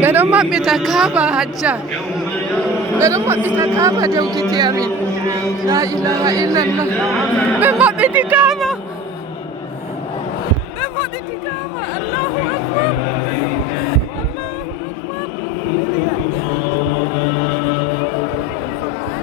ɓe ɗon maɓɓita kaaba hajja, ɓe ɗon maɓɓita kaaba dewkiti amin. La ilaha illallah. ɓe maɓɓiti kaaba, ɓe maɓɓiti kaaba. Allahu akbar,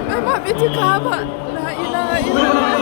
ɓe maɓɓiti kaaba. La ilaha illallah.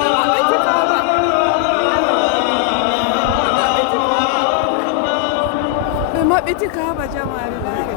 ɓe maɓɓiti kaaba, ɓe maɓɓiti kaaba jamaare laare.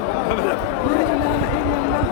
La ilaha illallah.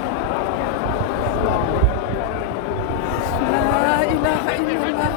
لا إله إلا الله.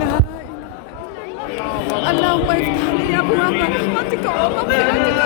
لا إله. اللهم افتح لي أبواب رحمتك ومغفرتك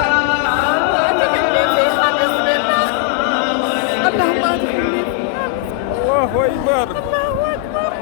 وأدخلني فيها بسم الله. اللهم أدخلني فيها. الله أكبر، الله أكبر،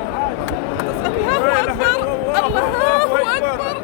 الله أكبر، الله أكبر،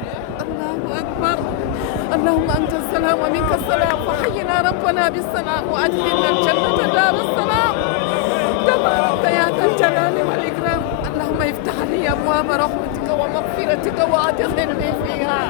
الله أكبر. اللهم أنت السلام ومنك السلام، فحينا ربنا بالسلام وأدخلنا الجنة دار السلام. تبارك يا ذا الجلال والإكرام. اللهم افتح لي أبواب رحمتك ومغفرتك وأدخلني فيها.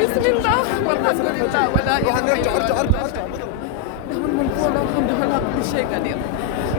بسم الله والحمد لله ولا إله إلا الله. له الملك وله الحمد ولا كل شيء قدير.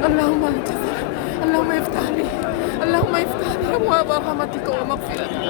اللهم أنت السلام. اللهم افتح لي، اللهم افتح لي أبواب رحمتك ومغفرتك.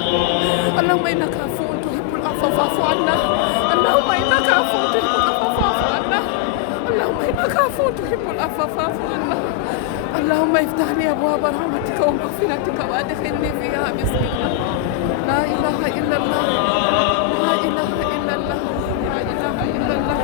اللهم إنك عفو تحب العفو فاعف عنا. اللهم إنك عفو تحب العفو فاعف عنا. اللهم إنك عفو تحب العفو فاعف عنا. اللهم افتح لي أبواب رحمتك ومغفرتك وأدخلني فيها بسم الله. لا إله إلا الله، لا إله إلا الله، لا إله إلا الله،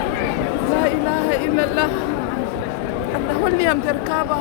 لا إله إلا الله. الله هو اللي يمدر كعبة،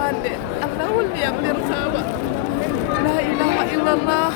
الله هو اللي يمدر كعبة. لا إله إلا الله.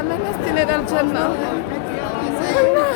الله نستل إلى الجنة. الله،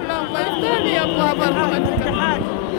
اللهم افتح لي أبواب رحمتك.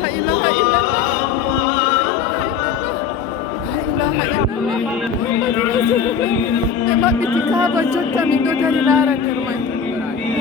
لا إله إلا الله، ɓe maɓɓiti kaaba jotta min ɗo dari laara nder mai.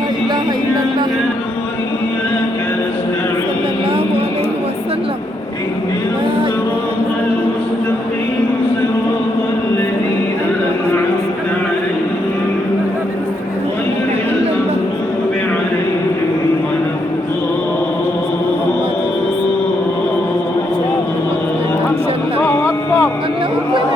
La ilaha illallah.